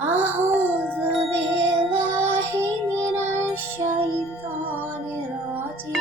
A'udzu billahi minasy syaithanir rajim.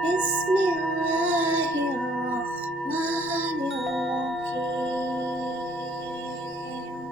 Bismillahirrahmanirrahim.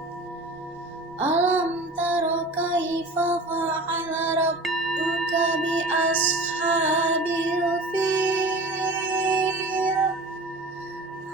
Alam tara kaifa fa'ala rabbuka bi ashabil fil.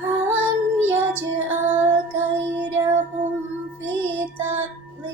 Alam yaj'al kaidahum fi tadlil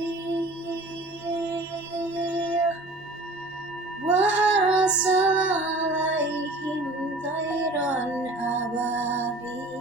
wa arsala alaihim tayran ababil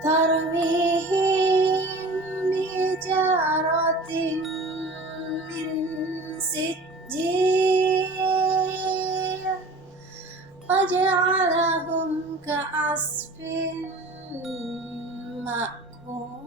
tarmihim bijaratin min sijil faj'alahum ka'asfin ma'kul.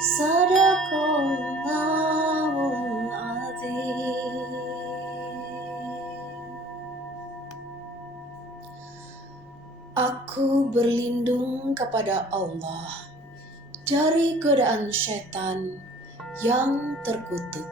Sadaqallahul azim. Aku berlindung kepada Allah dari godaan setan yang terkutuk.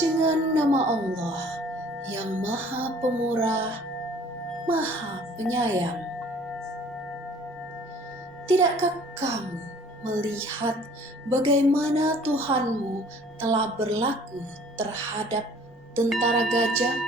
Dengan nama Allah yang Maha Pemurah, Maha Penyayang. Tidakkah kamu melihat bagaimana Tuhanmu telah berlaku terhadap tentara gajah?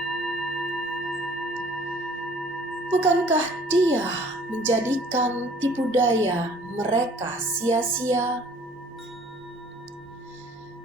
Bukankah Dia menjadikan tipu daya mereka sia-sia?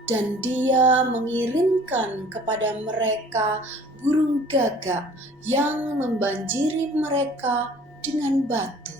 Dan Dia mengirimkan kepada mereka burung gagak yang membanjiri mereka dengan batu,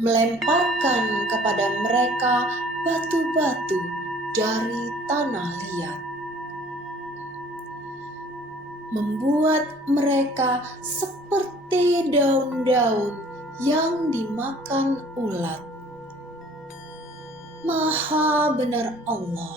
melemparkan kepada mereka batu-batu dari tanah liat, membuat mereka seperti daun-daun yang dimakan ulat. Maha benar Allah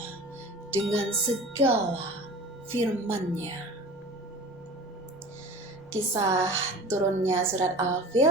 dengan segala firman-Nya. Kisah turunnya surat Al-Fil,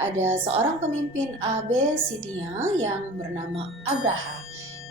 ada seorang pemimpin Abyssinia yang bernama Abraha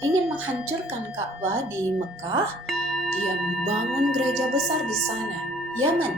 ingin menghancurkan Ka'bah di Mekah. Dia membangun gereja besar di sana, Yaman,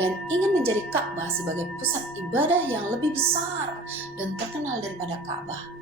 dan ingin menjadi Ka'bah sebagai pusat ibadah yang lebih besar dan terkenal daripada Ka'bah.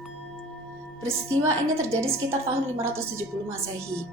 Peristiwa ini terjadi sekitar tahun 570 Masehi,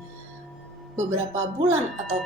beberapa bulan atau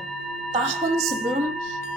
tahun sebelum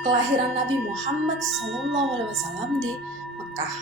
kelahiran Nabi Muhammad SAW di Mekah.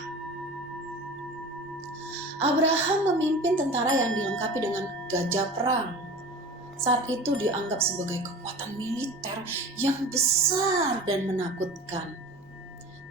Abraham memimpin tentara yang dilengkapi dengan gajah perang. Saat itu dianggap sebagai kekuatan militer yang besar dan menakutkan.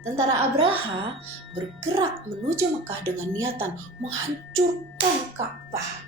Tentara Abraha bergerak menuju Mekah dengan niatan menghancurkan Ka'bah.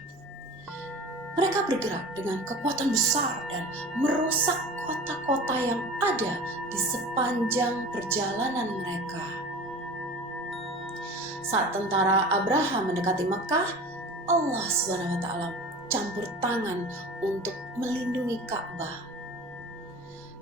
Mereka bergerak dengan kekuatan besar dan merusak kota-kota yang ada di sepanjang perjalanan mereka. Saat tentara Abraha mendekati Mekah, Allah SWT campur tangan untuk melindungi Ka'bah.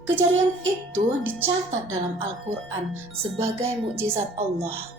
Kejadian itu dicatat dalam Al-Quran sebagai mukjizat Allah.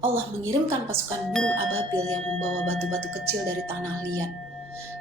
Allah mengirimkan pasukan burung ababil yang membawa batu-batu kecil dari tanah liat.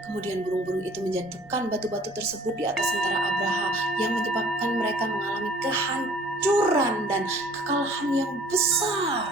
Kemudian burung-burung itu menjatuhkan batu-batu tersebut di atas tentara Abraha yang menyebabkan mereka mengalami kehancuran dan kekalahan yang besar.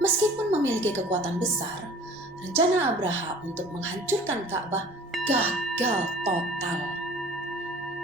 Meskipun memiliki kekuatan besar, rencana Abraha untuk menghancurkan Ka'bah gagal total.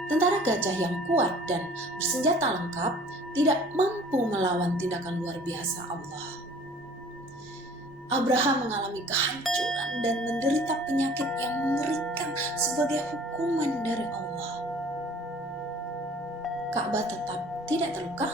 Tentara gajah yang kuat dan bersenjata lengkap tidak mampu melawan tindakan luar biasa Allah. Abraham mengalami kehancuran dan menderita penyakit yang mengerikan sebagai hukuman dari Allah. Ka'bah tetap tidak terluka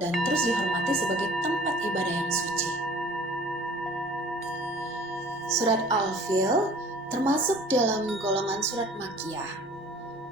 dan terus dihormati sebagai tempat ibadah yang suci. Surat Al-Fil termasuk dalam golongan surat Makkiyah.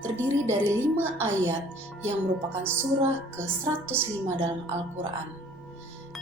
Terdiri dari 5 ayat yang merupakan surah ke-105 dalam Al-Quran,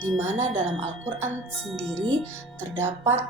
di mana dalam Al-Quran sendiri terdapat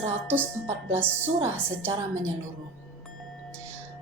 114 surah secara menyeluruh.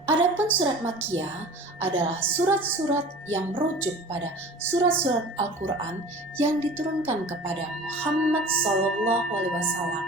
Adapun surat Makkiyah adalah surat-surat yang merujuk pada surat-surat Al-Quran yang diturunkan kepada Muhammad SAW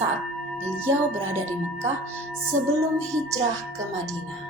saat beliau berada di Mekah sebelum hijrah ke Madinah.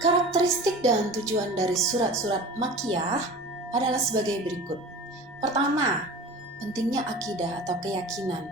Karakteristik dan tujuan dari surat-surat Makkiyah adalah sebagai berikut. Pertama, pentingnya akidah atau keyakinan.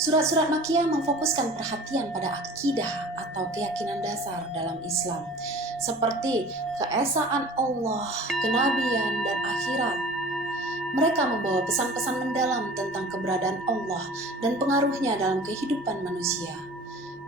Surat-surat Makkiyah memfokuskan perhatian pada akidah atau keyakinan dasar dalam Islam, seperti keesaan Allah, kenabian, dan akhirat. Mereka membawa pesan-pesan mendalam tentang keberadaan Allah dan pengaruhnya dalam kehidupan manusia.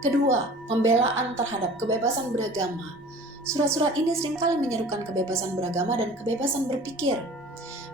Kedua, pembelaan terhadap kebebasan beragama. Surat-surat ini seringkali menyerukan kebebasan beragama dan kebebasan berpikir.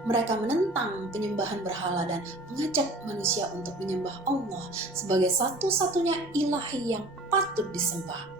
Mereka menentang penyembahan berhala dan mengajak manusia untuk menyembah Allah sebagai satu-satunya ilahi yang patut disembah.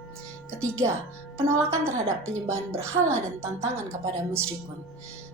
Ketiga, penolakan terhadap penyembahan berhala dan tantangan kepada musyrikun.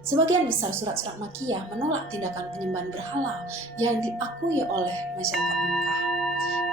Sebagian besar surat-surat Makkiyah menolak tindakan penyembahan berhala yang diakui oleh masyarakat Mekah.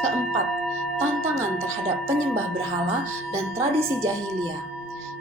Keempat, tantangan terhadap penyembah berhala dan tradisi jahiliyah.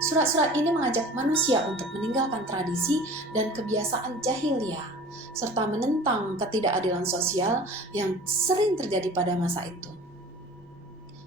Surat-surat ini mengajak manusia untuk meninggalkan tradisi dan kebiasaan jahiliyah, serta menentang ketidakadilan sosial yang sering terjadi pada masa itu.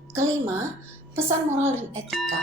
Kelima, pesan moral dan etika.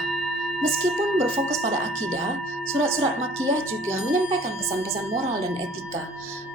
Meskipun berfokus pada akidah, surat-surat Makkiyah juga menyampaikan pesan-pesan moral dan etika.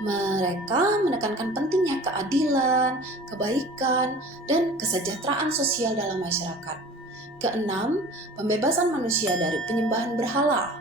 Mereka menekankan pentingnya keadilan, kebaikan, dan kesejahteraan sosial dalam masyarakat. Keenam, pembebasan manusia dari penyembahan berhala.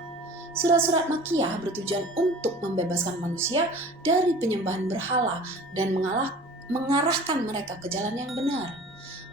Surat-surat Makkiyah bertujuan untuk membebaskan manusia dari penyembahan berhala dan mengarahkan mereka ke jalan yang benar.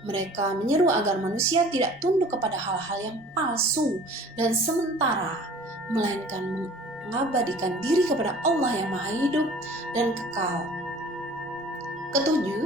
Mereka menyeru agar manusia tidak tunduk kepada hal-hal yang palsu dan sementara, melainkan mengabadikan diri kepada Allah yang Maha Hidup dan kekal. Ketujuh,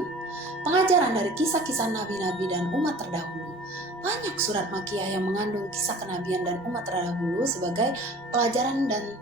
pengajaran dari kisah-kisah nabi-nabi dan umat terdahulu. Banyak surat Makkiyah yang mengandung kisah kenabian dan umat terdahulu sebagai pelajaran dan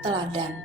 teladan.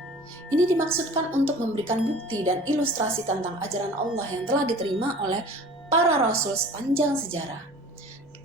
Ini dimaksudkan untuk memberikan bukti dan ilustrasi tentang ajaran Allah yang telah diterima oleh para rasul sepanjang sejarah.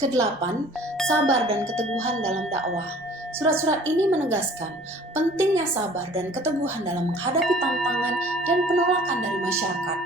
Kedelapan, sabar dan keteguhan dalam dakwah. Surat-surat ini menegaskan pentingnya sabar dan keteguhan dalam menghadapi tantangan dan penolakan dari masyarakat.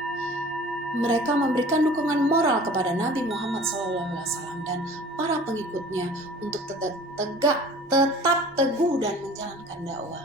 Mereka memberikan dukungan moral kepada Nabi Muhammad SAW dan para pengikutnya untuk tetap teguh dan menjalankan dakwah.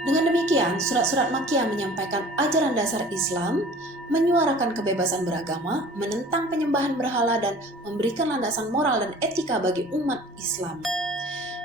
Dengan demikian, surat-surat Makkiyah menyampaikan ajaran dasar Islam, menyuarakan kebebasan beragama, menentang penyembahan berhala, dan memberikan landasan moral dan etika bagi umat Islam.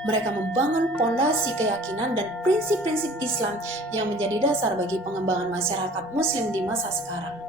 Mereka membangun pondasi keyakinan dan prinsip-prinsip Islam yang menjadi dasar bagi pengembangan masyarakat Muslim di masa sekarang.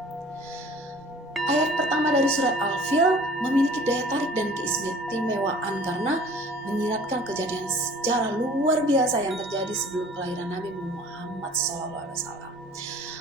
Ayat pertama dari surat Al-Fil memiliki daya tarik dan keistimewaan karena menyiratkan kejadian sejarah luar biasa yang terjadi sebelum kelahiran Nabi Muhammad SAW.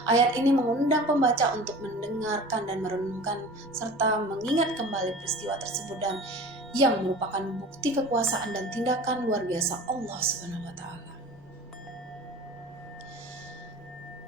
Ayat ini mengundang pembaca untuk mendengarkan dan merenungkan serta mengingat kembali peristiwa tersebut dan yang merupakan bukti kekuasaan dan tindakan luar biasa Allah SWT.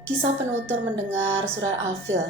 Kisah penutur mendengar surat Al-Fil.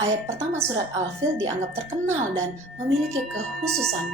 Ayat pertama surat Al-Fil dianggap terkenal dan memiliki kekhususan.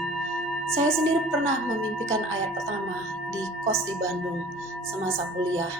Saya sendiri pernah memimpikan ayat pertama di kos di Bandung semasa kuliah.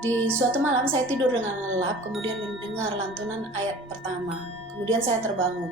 Di suatu malam saya tidur dengan lelap, kemudian mendengar lantunan ayat pertama. Kemudian saya terbangun.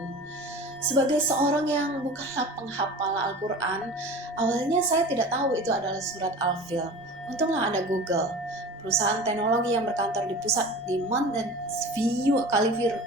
Sebagai seorang yang bukanlah penghafal Al-Quran, awalnya saya tidak tahu itu adalah surat Al-Fil. Untunglah ada Google, perusahaan teknologi yang berkantor di pusat di Mountain View,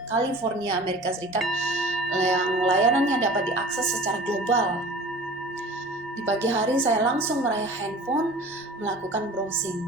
California, Amerika Serikat, yang layanannya dapat diakses secara global. Di pagi hari saya langsung meraih handphone, melakukan browsing.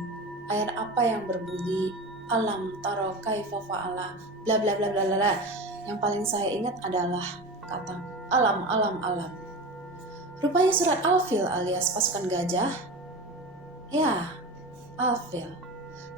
Ayat apa yang berbunyi alam taro kaifa fa'ala bla bla bla bla bla. Yang paling saya ingat adalah kata alam. Rupanya surat Al-Fil alias pasukan gajah. Ya, Al-Fil.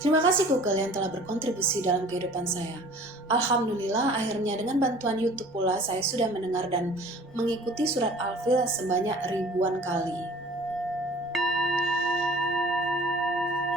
Terima kasih Google yang telah berkontribusi dalam kehidupan saya. Alhamdulillah akhirnya dengan bantuan YouTube pula saya sudah mendengar dan mengikuti surat Al-Fil sebanyak ribuan kali.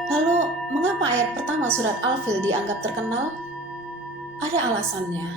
Lalu, mengapa ayat pertama surat Al-Fil dianggap terkenal? Ada alasannya.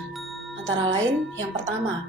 Antara lain, yang pertama,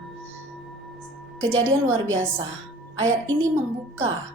kejadian luar biasa. Ayat ini membuka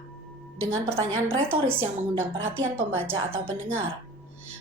dengan pertanyaan retoris yang mengundang perhatian pembaca atau pendengar.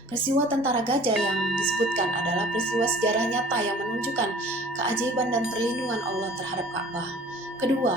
Peristiwa tentara gajah yang disebutkan adalah peristiwa sejarah nyata yang menunjukkan keajaiban dan perlindungan Allah terhadap Ka'bah. Kedua,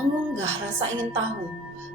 mengunggah rasa ingin tahu.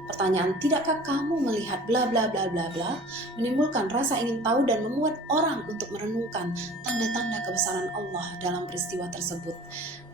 Pertanyaan, tidakkah kamu melihat bla bla bla bla bla, menimbulkan rasa ingin tahu dan memuat orang untuk merenungkan tanda-tanda kebesaran Allah dalam peristiwa tersebut.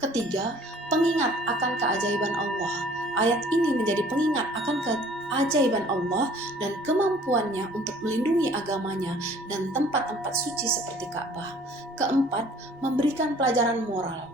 Ketiga, pengingat akan keajaiban Allah. Ayat ini menjadi pengingat akan keajaiban Allah dan kemampuannya untuk melindungi agamanya dan tempat-tempat suci seperti Ka'bah. Keempat, memberikan pelajaran moral.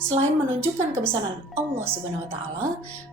Selain menunjukkan kebesaran Allah Subhanahu wa taala,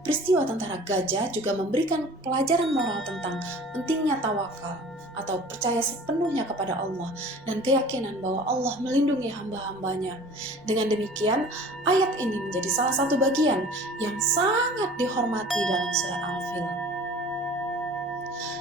peristiwa tentara gajah juga memberikan pelajaran moral tentang pentingnya tawakal atau percaya sepenuhnya kepada Allah dan keyakinan bahwa Allah melindungi hamba-hambanya. Dengan demikian, ayat ini menjadi salah satu bagian yang sangat dihormati dalam surat Al-Fil.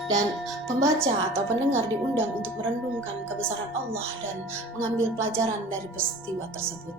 Dan pembaca atau pendengar diundang untuk merenungkan kebesaran Allah dan mengambil pelajaran dari peristiwa tersebut.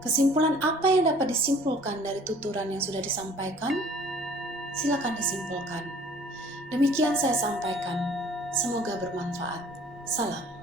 Kesimpulan apa yang dapat disimpulkan dari tuturan yang sudah disampaikan? Silakan disimpulkan. Demikian saya sampaikan. Semoga bermanfaat. Salam.